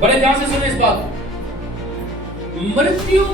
बड़े ध्यान से सुने इस बात को। मृत्यु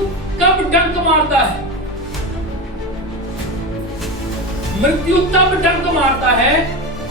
कब डंक मारता है? मृत्यु तब डंक मारता है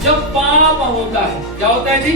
जब पाप होता है। क्या होता है जी?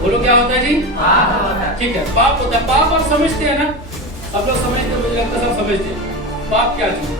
बोलो क्या होता है जी? ठीक है, पाप होता है। पाप आप समझते हैं ना? सब लोग समझते हैं, मुझे लगता है सब समझते हैं। पाप क्या चीज?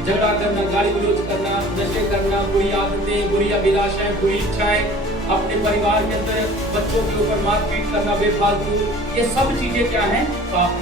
झगड़ा करना, गाली गलौज करना, नशे करना, बुरी आदतें, बुरी अभिलाषाएं, बुरी इच्छाएं, अपने परिवार के अंदर बच्चों के ऊपर मारपीट करना बेफालतू, ये सब चीजें क्या हैं? पाप।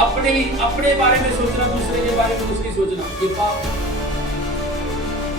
अपने बारे में सोचना, दूसरे के बारे में उसकी सोचना, ये पाप।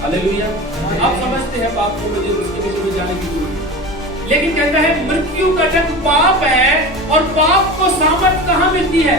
हालेलुया। आप समझते हैं पाप को, मुझे उसके विषय में जाने की जरूरत है। लेकिन कहता है मृत्यु का डंक पाप है, और पाप को सामर्थ कहां मिलती है?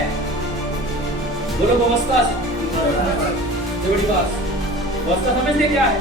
बोलो व्यवस्था से। ये बड़ी बात। व्यवस्था समझते क्या है?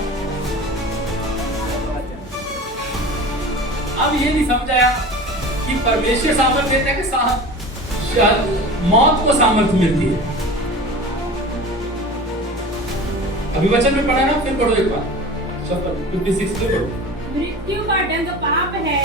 अब ये नहीं समझाया कि परमेश्वर सामर्थ देता है कि मौत को सामर्थ मिलती है। अभी वचन में पढ़ा ना, फिर पढ़ो एक बार। 56 में पढ़ो। मृत्यु का डंक पाप है,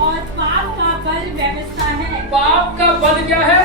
और पाप का बल व्यवस्था है। पाप का बल क्या है?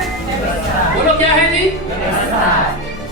बोलो क्या है जी?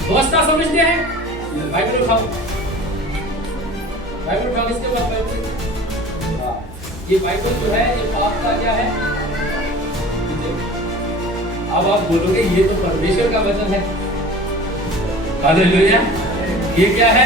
व्यवस्था समझते हैं? बाइबल उठाओ, बाइबल उठाओ। इसके बाद बाइबल, ये बाइबल जो है ये पाप का क्या है? अब आप बोलोगे ये तो परमेश्वर का वचन है। हालेलुया। ये क्या है?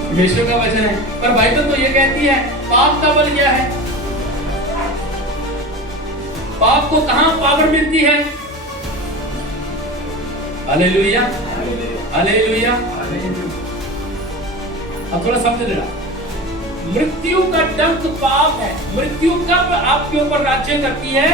परमेश्वर का वचन है। पर बाइबल तो ये कहती है पाप का बल क्या है? पाप को कहां पावर मिलती है? Hallelujah, hallelujah. अब थोड़ा समझ लेना। मृत्यु का डंक पाप है। मृत्यु कब आपके ऊपर राज्य करती है?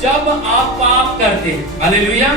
जब आप पाप करते हैं। हालेलुया।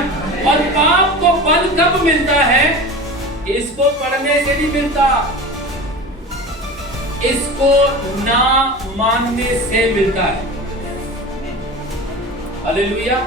और पाप को बल कब मिलता है? इसको पढ़ने से नहीं मिलता, इसको ना मानने से मिलता है। हालेलुया।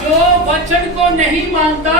जो वचन को नहीं मानता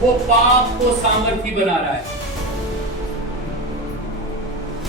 वो पाप को सामर्थी बना रहा है।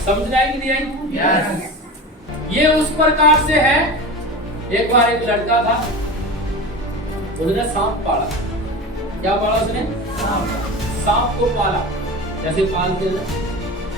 समझ आई कि नहीं आई? yes. ये उस प्रकार से है। एक बार एक लड़का था, उसने सांप पाला। क्या पाला उसने? सांप को पाला, जैसे पालते हैं ना,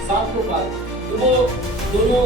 सांप को पाला। तो वो दोनों,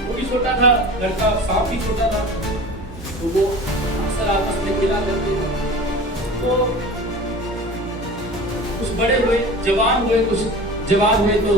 वो भी छोटा था लड़का, सांप भी छोटा था, तो वो अक्सर आपस में खेला करते थे। तो कुछ बड़े हुए, जवान हुए, कुछ जवान हुए, तो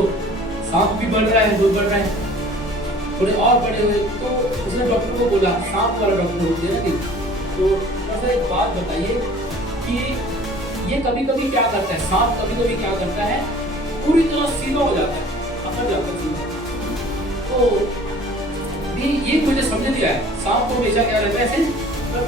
सांप भी बढ़ रहा है, वो बढ़ रहा है, थोड़े और बड़े हुए। तो उसने डॉक्टर को बोला, सांप वाला डॉक्टर होते हैं ना कि, तो डॉक्टर एक बात बताइए कि ये कभी कभी क्या करता है, सांप कभी कभी क्या करता है, पूरी तरह सीधा हो जाता है, अकड़ जाता है सीधा। तो ये मुझे समझ लिया है, सांप को हमेशा क्या रहता है, ऐसे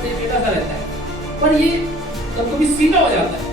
टेढ़ा सा रहता है, पर ये कभी कभी सीधा हो जाता है।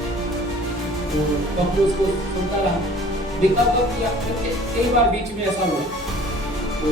तो डॉक्टर उसको सुनता रहा, देखा कई बार बीच में ऐसा हुआ, तो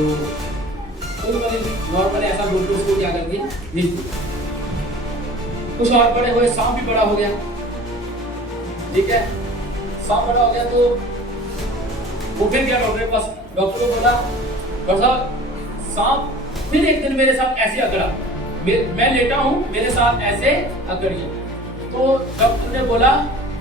नॉर्मल ऐसा बोलते उसको क्या कर दिया, नहीं। कुछ और बड़े हुए, सांप भी बड़ा हो गया, ठीक है, सांप बड़ा हो गया। तो वो फिर गया डॉक्टर के पास, डॉक्टर को बोला, डॉक्टर साहब सांप फिर एक दिन मेरे साथ ऐसे अकड़ा, मैं लेटा हूँ, मेरे साथ ऐसे अकड़िए। तो डॉक्टर ने बोला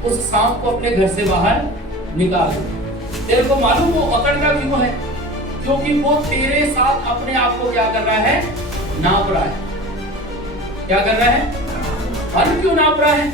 उस सांप को अपने घर से बाहर निकाल दो। तेरे को मालूम वो अकड़ रहा क्यों है? क्योंकि वो तेरे साथ अपने आप को क्या कर रहा है, नाप रहा है। क्या कर रहा है? और क्यों नाप रहा है?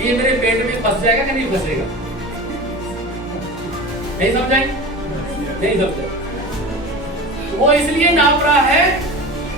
ये मेरे पेट में फंस जाएगा कि नहीं फंसेगा? नहीं समझाई? नहीं समझा। वो इसलिए नाप रहा है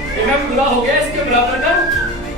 कि मैं पूरा हो गया इसके बराबर का,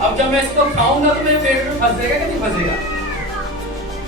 अब जब मैं इसको खाऊंगा तो मेरे पेट में फंस जाएगा कि नहीं फंसेगा?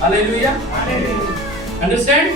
हालेलुया। अंडरस्टैंड?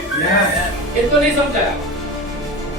इसको नहीं समझाया,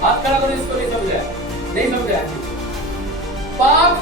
हाथ खड़ा करो, इसको नहीं समझाया, नहीं समझाया। पाप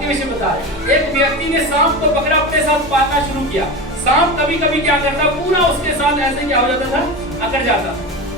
के विषय बता रहे। एक व्यक्ति ने सांप को पकड़ा, अपने साथ पालना शुरू किया। सांप कभी कभी क्या करता, पूरा उसके साथ ऐसे क्या हो जाता था, अकड़ जाता,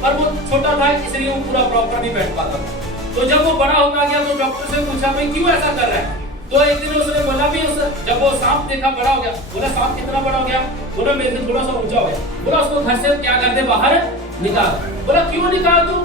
पर वो छोटा था इसलिए वो पूरा प्रॉपर नहीं बैठ पाता था। तो जब वो बड़ा होता गया तो डॉक्टर से पूछा भाई क्यों ऐसा कर रहा है? तो एक दिन उसने बोला भी जब वो सांप देखा बड़ा हो गया, बोला सांप कितना बड़ा हो गया? बोला मेरे से थोड़ा सा ऊंचा हो गया। बोला उसको घर से क्या कर दे, बाहर निकाल। बोला क्यों निकाल दूं?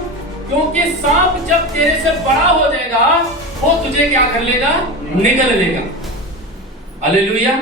क्योंकि सांप जब तेरे से बड़ा हो जाएगा वो वो तुझे क्या कर लेगा? निगल लेगा। हालेलुया।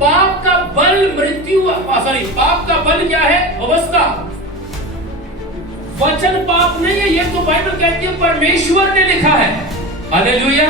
पाप का बल मृत्यु, पाप का बल क्या है? अवस्था। वचन पाप नहीं है, ये तो बाइबल कहती है परमेश्वर ने लिखा है। हालेलुया।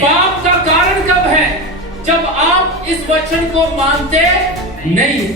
पाप का कारण कब है? जब आप इस वचन को मानते नहीं।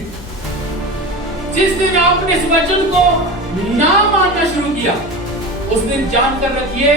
जिस दिन आपने इस वचन को ना मानना शुरू किया, उस दिन जानकर रखिए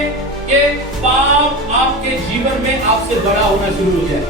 कि पाप आपके जीवन में आपसे बड़ा होना शुरू हो जाए,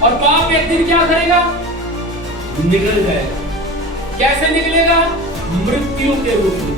और पाप एक दिन क्या करेगा? निकल जाएगा। कैसे निकलेगा? मृत्यु के रूप में।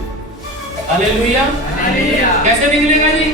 हालेलुया। कैसे निकलेगा जी?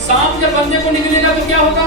सांप जब बंदे को निकलेगा तो क्या होगा?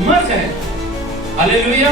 मर जाएगा। हालेलुया।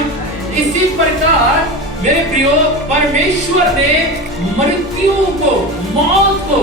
इसी प्रकार मेरे प्रियो, परमेश्वर ने मृत्यु को, मौत को,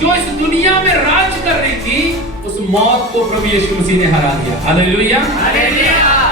जो इस दुनिया में राज कर रही थी, उस मौत को प्रभु यीशु मसीह ने हरा दिया। हालेलुया।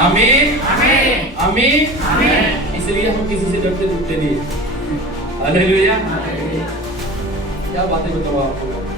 आमीन आमीन। इसलिए हम किसी से डरते नहीं। हालेलुया। क्या बातें बताओ आपको।